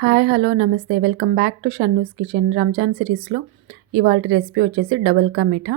Hi hello నమస్తే welcome back to Shannu's kitchen. Ramzan సిరీస్లో ఇవాళ రెసిపీ వచ్చేసి డబల్ కా మీఠా.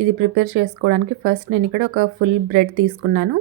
ఇది ప్రిపేర్ చేసుకోవడానికి ఫస్ట్ నేను ఇక్కడ ఒక ఫుల్ బ్రెడ్ తీసుకున్నాను.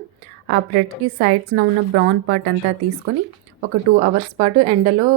ఆ బ్రెడ్కి సైడ్స్న ఉన్న బ్రౌన్ పార్ట్ అంతా తీసుకొని ఒక 2 అవర్స్ పాటు ఎండలో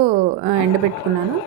ఎండబెట్టుకున్నాను.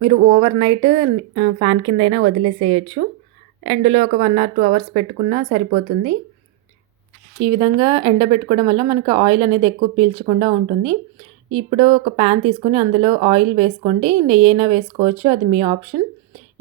మీరు ఓవర్ నైట్ ఫ్యాన్ కిందైనా వదిలేసేయచ్చు. ఎండలో ఒక 1 or 2 అవర్స్ పెట్టుకున్నా సరిపోతుంది. ఈ విధంగా ఎండబెట్టుకోవడం వల్ల మనకు ఆయిల్ అనేది ఎక్కువ పీల్చకుండా ఉంటుంది. ఇప్పుడు ఒక ప్యాన్ తీసుకొని అందులో ఆయిల్ వేసుకోండి, నెయ్యి అయినా వేసుకోవచ్చు, అది మీ ఆప్షన్.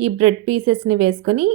ఈ బ్రెడ్ పీసెస్ని వేసుకొని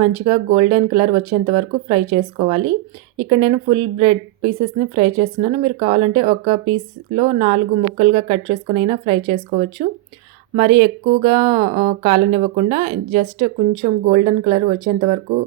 మంచిగా గోల్డెన్ కలర్ వచ్చేంత వరకు ఫ్రై చేసుకోవాలి. ఇక్కడ నేను ఫుల్ బ్రెడ్ పీసెస్ని ఫ్రై చేస్తున్నాను. మీరు కావాలంటే ఒక పీస్లో 4 ముక్కలుగా కట్ చేసుకొని అయినా ఫ్రై చేసుకోవచ్చు. మరి ఎక్కువగా కాలనివ్వకుండా జస్ట్ కొంచెం గోల్డెన్ కలర్ వచ్చేంత వరకు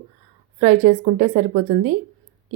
ఫ్రై చేసుకుంటే సరిపోతుంది.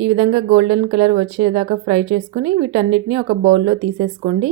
ఈ విధంగా గోల్డెన్ కలర్ వచ్చేదాకా ఫ్రై చేసుకుని వీటన్నిటిని ఒక బౌల్లో తీసేసుకోండి.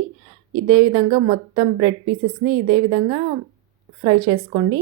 ఇదే విధంగా మొత్తం బ్రెడ్ పీసెస్ని ఇదే విధంగా ఫ్రై చేసుకోండి.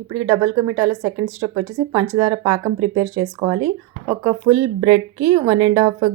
ఇప్పుడు ఈ డబుల్ కా మీఠాలో సెకండ్ స్టెప్ వచ్చేసి పంచదార పాకం ప్రిపేర్ చేసుకోవాలి. ఒక ఫుల్ బ్రెడ్కి 1.5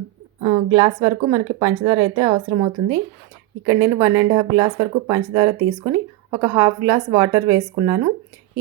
గ్లాస్ వరకు మనకి పంచదార అయితే అవసరం అవుతుంది. ఇక్కడ నేను 1.5 గ్లాస్ వరకు పంచదార తీసుకొని ఒక హాఫ్ గ్లాస్ వాటర్ వేసుకున్నాను.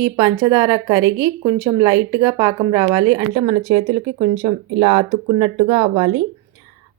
ఈ పంచదార కరిగి కొంచెం లైట్గా పాకం రావాలి, అంటే మన చేతులకి కొంచెం ఇలా అతుక్కున్నట్టుగా అవ్వాలి.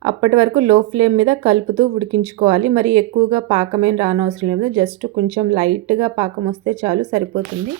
అప్పటి వరకు లో ఫ్లేమ్ మీద కలుపుతూ ఉడికించుకోవాలి. మరి ఎక్కువగా పాకమేం రానవసరం లేదు, జస్ట్ కొంచెం లైట్గా పాకం వస్తే చాలు, సరిపోతుంది.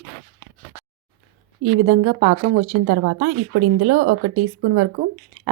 ఈ విధంగా పాకం వచ్చిన తర్వాత ఇప్పుడు ఇందులో 1 టీ స్పూన్ వరకు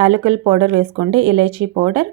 యాలకుల పౌడర్ వేసుకోండి, ఇలైచీ పౌడర్.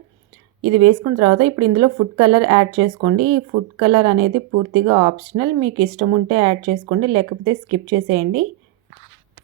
ఇది వేసుకున్న తర్వాత ఇప్పుడు ఇందులో ఫుడ్ కలర్ యాడ్ చేసుకోండి. ఈ ఫుడ్ కలర్ అనేది పూర్తిగా ఆప్షనల్, మీకు ఇష్టం ఉంటే యాడ్ చేసుకోండి, లేకపోతే స్కిప్ చేసేయండి.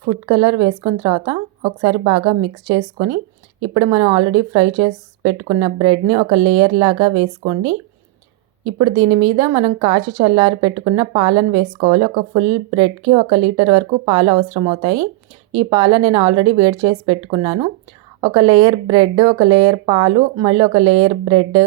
ఫుడ్ కలర్ వేసుకున్న తర్వాత ఒకసారి బాగా మిక్స్ చేసుకొని ఇప్పుడు మనం ఆల్రెడీ ఫ్రై చేసి పెట్టుకున్న బ్రెడ్ని ఒక లేయర్ లాగా వేసుకోండి. ఇప్పుడు దీని మీద మనం కాచి చల్లారి పెట్టుకున్న పాలను వేసుకోవాలి. ఒక ఫుల్ బ్రెడ్కి 1 లీటర్ వరకు పాలు అవసరం అవుతాయి. ఈ పాలను నేను ఆల్రెడీ వేడి చేసి పెట్టుకున్నాను. ఒక లేయర్ బ్రెడ్, ఒక లేయర్ పాలు, మళ్ళీ ఒక లేయర్ బ్రెడ్,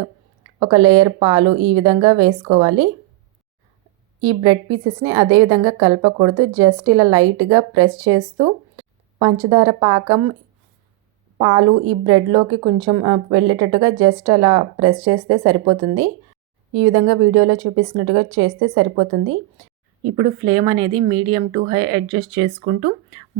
ఒక లేయర్ పాలు, ఈ విధంగా వేసుకోవాలి. ఈ బ్రెడ్ పీసెస్ని అదే విధంగా కలపకూడదు, జస్ట్ ఇలా లైట్గా ప్రెస్ చేస్తూ పంచదార పాకం, పాలు ఈ బ్రెడ్లోకి కొంచెం వెళ్ళేటట్టుగా జస్ట్ అలా ప్రెస్ చేస్తే సరిపోతుంది. ఈ విధంగా వీడియోలో చూపిస్తున్నట్టుగా చేస్తే సరిపోతుంది. ఇప్పుడు ఫ్లేమ్ అనేది మీడియం టు హై అడ్జస్ట్ చేసుకుంటూ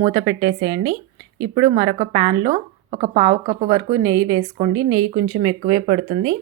మూత పెట్టేసేయండి. ఇప్పుడు మరొక ప్యాన్లో ఒక పావు కప్పు వరకు నెయ్యి వేసుకోండి. నెయ్యి కొంచెం ఎక్కువే పడుతుంది.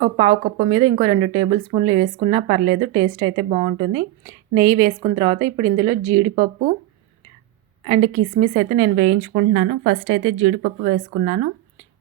ఒక పావు కప్పు మీద ఇంకో 2 టేబుల్ స్పూన్లు వేసుకున్నా పర్లేదు, టేస్ట్ అయితే బాగుంటుంది. నెయ్యి వేసుకున్న తర్వాత ఇప్పుడు ఇందులో జీడిపప్పు అండ్ కిస్మిస్ అయితే నేను వేయించుకుంటున్నాను. ఫస్ట్ అయితే జీడిపప్పు వేసుకున్నాను.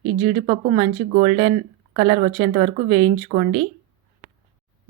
ఈ జీడిపప్పు మంచి గోల్డెన్ కలర్ వచ్చేంత వరకు వేయించుకోండి.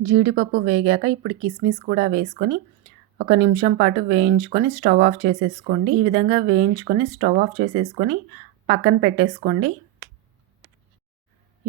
జీడిపప్పు వేగాక ఇప్పుడు కిస్మిస్ కూడా వేసుకొని 1 నిమిషం పాటు వేయించుకొని స్టవ్ ఆఫ్ చేసేసుకోండి. ఈ విధంగా వేయించుకొని స్టవ్ ఆఫ్ చేసేసుకొని పక్కన పెట్టేసుకోండి.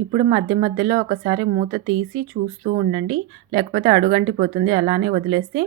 ఇప్పుడు మధ్య మధ్యలో ఒకసారి మూత తీసి చూస్తూ ఉండండి, లేకపోతే అడుగంటిపోతుంది అలానే వదిలేస్తే.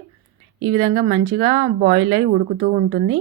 ఈ విధంగా మంచిగా బాయిల్ అయి ఉడుకుతూ ఉంటుంది.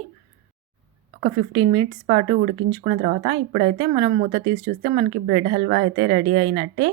ఒక 15 మినిట్స్ పాటు ఉడికించుకున్న తర్వాత ఇప్పుడైతే మనం మూత తీసి చూస్తే మనకి బ్రెడ్ హల్వా అయితే రెడీ అయినట్టే.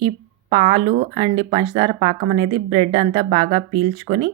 ఈ పాలు అండ్ పంచదార పాకం అనేది బ్రెడ్ అంతా బాగా పీల్చుకొని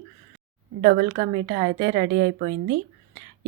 డబుల్ కా మీఠా అయితే రెడీ అయిపోయింది.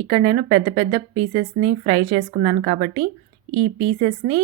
ఇక్కడ నేను పెద్ద పెద్ద పీసెస్ని ఫ్రై చేసుకున్నాను కాబట్టి ఈ పీసెస్ని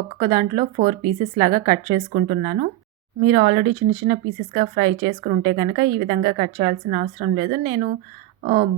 ఒక్కొక్క దాంట్లో 4 పీసెస్ లాగా కట్ చేసుకుంటున్నాను. మీరు ఆల్రెడీ చిన్న చిన్న పీసెస్గా ఫ్రై చేసుకుని ఉంటే కనుక ఈ విధంగా కట్ చేయాల్సిన అవసరం లేదు. నేను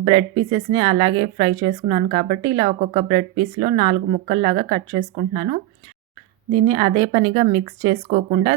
బ్రెడ్ పీసెస్ని అలాగే ఫ్రై చేసుకున్నాను కాబట్టి ఇలా ఒక్కొక్క బ్రెడ్ పీస్లో 4 ముక్కల్లాగా కట్ చేసుకుంటున్నాను. దీన్ని అదే పనిగా మిక్స్ చేసుకోకుండా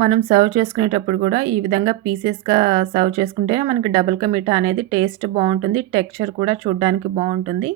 మనం సర్వ్ చేసుకునేటప్పుడు కూడా ఈ విధంగా పీసెస్గా సర్వ్ చేసుకుంటేనే మనకి డబుల్ కా మీఠా అనేది టేస్ట్ బాగుంటుంది, టెక్స్చర్ కూడా చూడడానికి బాగుంటుంది.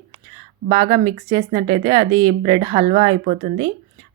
బాగా మిక్స్ చేసినట్టయితే అది బ్రెడ్ హల్వా అయిపోతుంది.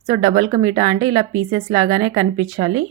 సో డబుల్ కా మీఠా అంటే ఇలా పీసెస్ లాగానే కనిపించాలి.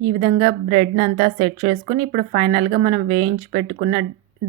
ఈ విధంగా బ్రెడ్ని అంతా సెట్ చేసుకుని ఇప్పుడు ఫైనల్గా మనం వేయించి పెట్టుకున్న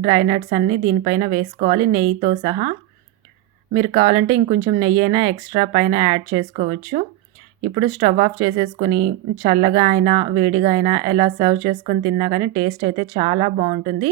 డ్రై నట్స్ అన్నీ దీనిపైన వేసుకోవాలి, నెయ్యితో సహా. మీరు కావాలంటే ఇంకొంచెం నెయ్యి అయినా ఎక్స్ట్రా పైన యాడ్ చేసుకోవచ్చు. ఇప్పుడు స్టవ్ ఆఫ్ చేసేసుకొని చల్లగా అయినా వేడిగా అయినా ఎలా సర్వ్ చేసుకొని తిన్నా కానీ టేస్ట్ అయితే చాలా బాగుంటుంది.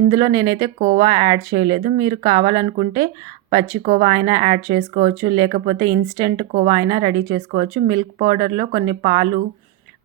ఇందులో నేనైతే కోవా యాడ్ చేయలేదు. మీరు కావాలనుకుంటే పచ్చి కోవా అయినా యాడ్ చేసుకోవచ్చు, లేకపోతే ఇన్స్టెంట్ కోవా అయినా రెడీ చేసుకోవచ్చు. మిల్క్ పౌడర్లో కొన్ని పాలు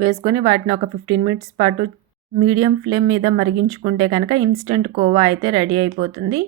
వేసుకొని వాటిని ఒక 15 మినిట్స్ పాటు మీడియం ఫ్లేమ్ మీద మరిగించుకుంటే కనుక ఇన్స్టెంట్ కోవా అయితే రెడీ అయిపోతుంది.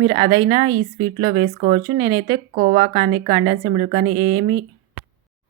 మీరు అదైనా ఈ స్వీట్లో వేసుకోవచ్చు. నేనైతే కోవా కానీ కండెన్స్డ్ మిల్క్ కానీ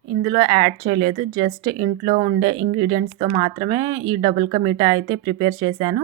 ఇందులో యాడ్ చేయలేదు. జస్ట్ ఇంట్లో ఉండే ఇంగ్రీడియంట్స్‌తో మాత్రమే ఈ డబుల్ కా మీఠా అయితే ప్రిపేర్ చేశాను.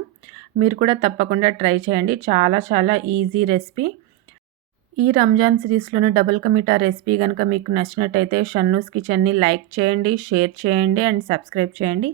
మీరు కూడా తప్పకుండా ట్రై చేయండి. చాలా చాలా ఈజీ రెసిపీ. ఈ రంజాన్ సిరీస్‌లోని డబుల్ కా మీఠా రెసిపీ గనుక మీకు నచ్చినట్టయితే షన్నూస్ కిచెన్‌ని లైక్ చేయండి, షేర్ చేయండి అండ్ సబ్స్క్రైబ్ చేయండి.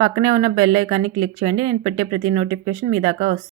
పక్కనే ఉన్న బెల్ ఐకాన్‌ని క్లిక్ చేయండి. నేను పెట్టే ప్రతి నోటిఫికేషన్ మీ దాకా వస్తుంది.